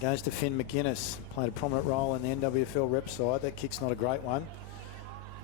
Goes to Finn McGuinness. Played a prominent role in the NWFL rep side. That kick's not a great one.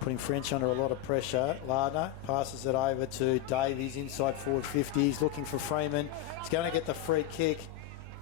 Putting French under a lot of pressure. Lardner passes it over to Davies inside forward 50. He's looking for Freeman. He's going to get the free kick.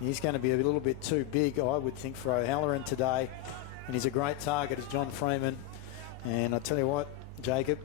He's going to be a little bit too big, I would think, for O'Halloran today. And he's a great target, is John Freeman. And I tell you what, Jacob,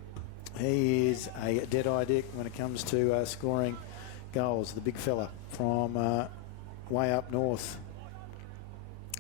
he is a dead-eye dick when it comes to scoring goals. The big fella from way up north.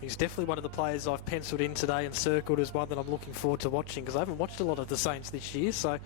He's definitely one of the players I've penciled in today and circled as one that I'm looking forward to watching, because I haven't watched a lot of the Saints this year, so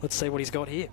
let's see what he's got here.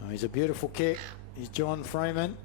Oh, he's a beautiful kick. He's John Freeman,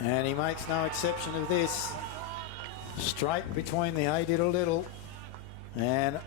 and he makes no exception of this. Straight between the A-diddle-diddle, and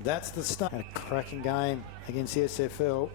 that's the start. A cracking game against the SFL.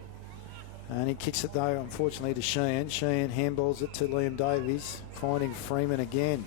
And he kicks it, though, unfortunately, to Sheehan. Sheehan handballs it to Liam Davies, finding Freeman again.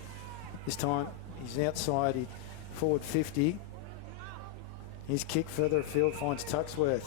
This time, he's outside, forward 50. His kick further afield finds Tuxworth.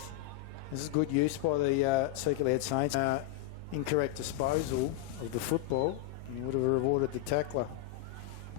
This is good use by the Circular Head Saints. Incorrect disposal of the football. He would have rewarded the tackler.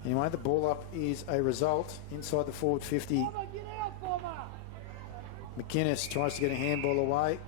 Anyway, the ball up is a result inside the forward 50. McInnes tries to get a handball away.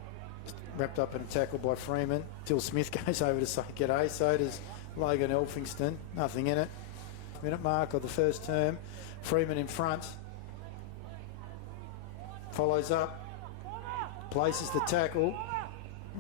Wrapped up in a tackle by Freeman. Till Smith goes over to say g'day. So does Logan Elphingston. Nothing in it. Minute mark of the first term. Freeman in front. Follows up. Places the tackle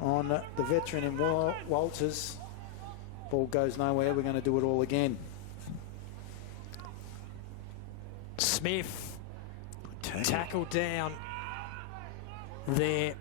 on the veteran in Walters. Ball goes nowhere. We're going to do it all again. Smith tackled down there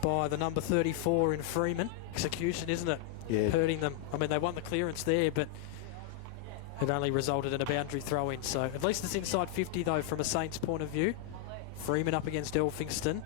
by the number 34 in Freeman. Execution, isn't it? Yeah. Hurting them. I mean, they won the clearance there, but it only resulted in a boundary throw-in. So at least it's inside 50, though, from a Saints point of view. Freeman up against Elphingston.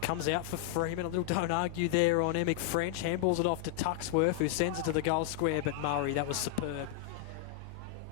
Comes out for Freeman. A little don't argue there on Emick French. Handballs it off to Tuxworth, who sends it to the goal square, but Murray, that was superb.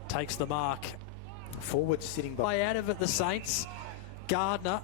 Takes the mark. Forward sitting by. Play out of it, the Saints. Gardner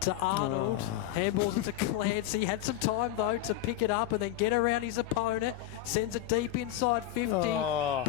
to Arnold. Handballs it to Clancy. Had some time, though, to pick it up and then get around his opponent. Sends it deep inside 50.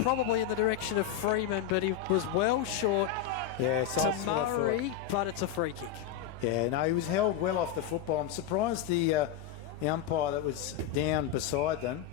Probably in the direction of Freeman, but he was well short to Murray, but it's a free kick. Yeah, no, he was held well off the football. I'm surprised the umpire that was down beside them,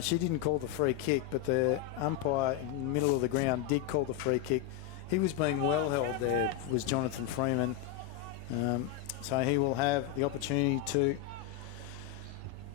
she didn't call the free kick, but the umpire in the middle of the ground did call the free kick. He was being well held there, was Jonathan Freeman. So he will have the opportunity to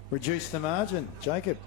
reduce the margin. Jacob.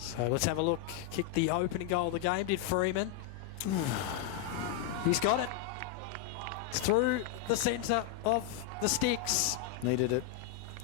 So let's have a look. Kicked the opening goal of the game, did Freeman. He's got it. It's through the centre of the sticks. Needed it.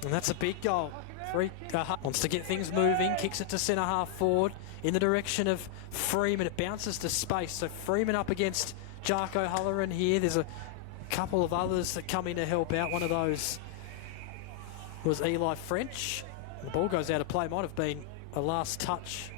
And that's a big goal. Wants to get things moving, kicks it to centre half forward in the direction of Freeman. It bounces to space. So Freeman up against Jark O'Halloran here. There's a couple of others that come in to help out. One of those was Eli French. The ball goes out of play. Might have been a last touch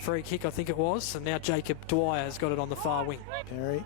free kick, I think it was. And now Jacob Dwyer has got it on the far wing. Perry.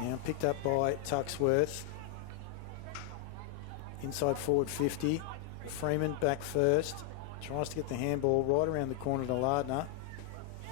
Now picked up by Tuxworth. Inside forward 50. Freeman back first. Tries to get the handball right around the corner to Lardner.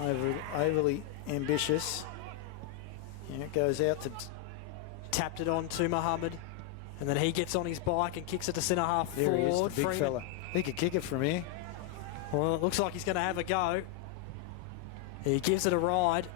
Overly ambitious. And it goes out to... Tapped it on to Muhammad. And then he gets on his bike and kicks it to centre half there forward. He is, the big Freeman. fella. He could kick it from here. Well, it looks like he's going to have a go. He gives it a ride.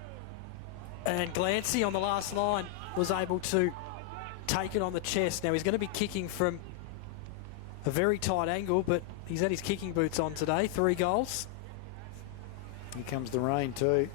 And Glancy on the last line was able to take it on the chest. Now he's going to be kicking from a very tight angle, but he's had his kicking boots on today. 3 goals. Here comes the rain too.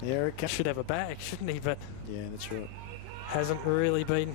There it comes. Should have a bag, shouldn't he? But yeah, that's right. Hasn't really been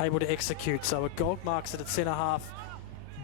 able to execute. So a goal marks it at centre half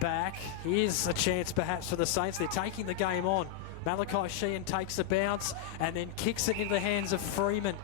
back. Here's a chance perhaps for the Saints. They're taking the game on. Malachi Sheehan takes a bounce and then kicks it into the hands of Freeman.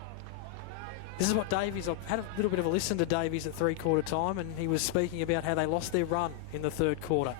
This is what Davies, I've had a little bit of a listen to Davies at 3/4 time, and he was speaking about how they lost their run in the 3rd quarter.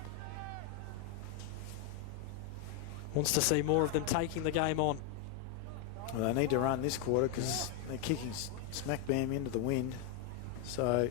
Wants to see more of them taking the game on. Well, they need to run this quarter because they're kicking smack bam into the wind. So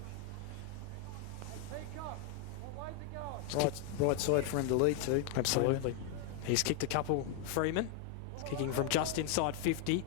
Right side for him to lead to. Absolutely. He's kicked a couple, Freeman. He's kicking from just inside 50.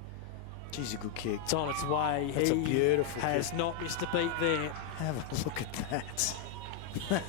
Geez, a good kick. It's on its way. That's a beautiful has kick. not missed a beat there. Have a look at that.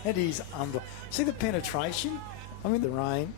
That is unbelievable. See the penetration? I mean, the rain.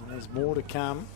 And there's more to come.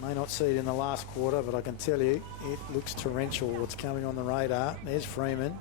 May not see it in the last quarter, but I can tell you it looks torrential what's coming on the radar. There's Freeman.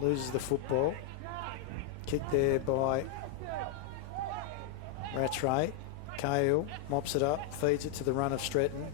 Loses the football. Kick there by Rattray. Cahill mops it up, feeds it to the run of Stretton.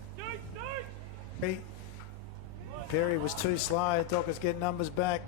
Perry was too slow. Dockers get numbers back.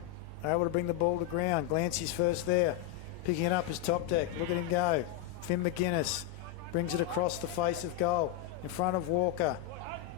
They're able to bring the ball to ground. Glancy's first there. Picking it up is Top Deck. Look at him go. Finn McGuinness brings it across the face of goal in front of Walker.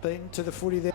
Beaten to the footy there.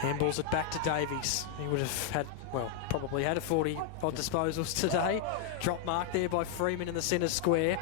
Handballs it back to Davies. He would have had, well, probably had a 40-odd disposals today. Drop mark there by Freeman in the centre square.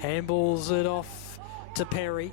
Handballs it off to Perry.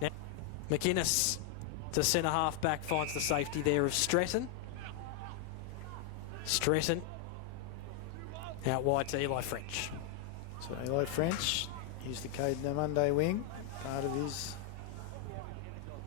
Now, McInnes to centre half back, finds the safety there of Stretton. Stretton out wide to Eli French. So Eli French, he's the Caden Monday wing, part of his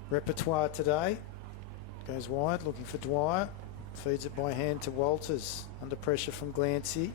repertoire today. Goes wide, looking for Dwyer. Feeds it by hand to Walters. Under pressure from Glancy.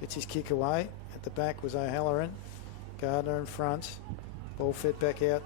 Gets his kick away. At the back was O'Halloran. Gardner in front. Ball fed back out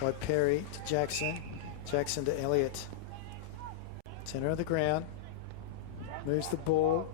by Perry to Jackson. Jackson to Elliott. Centre of the ground. Moves the ball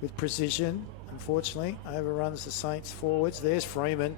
with precision. Unfortunately, overruns the Saints forwards. There's Freeman.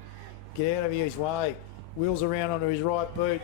Get out of his way. Wheels around onto his right boot.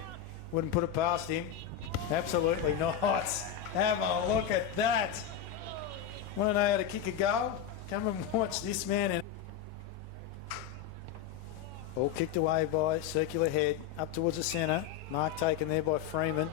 Wouldn't put it past him. Absolutely not. Have a look at that. Want to know how to kick a goal? Come and watch this man. Ball kicked away by circular head up towards the centre. Mark taken there by Freeman.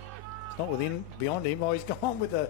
It's not within, beyond him. Oh, he's gone with the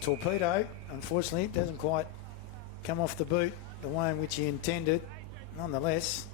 torpedo. Unfortunately, it doesn't quite come off the boot the way in which he intended. Nonetheless,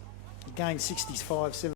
he gained 65, 7.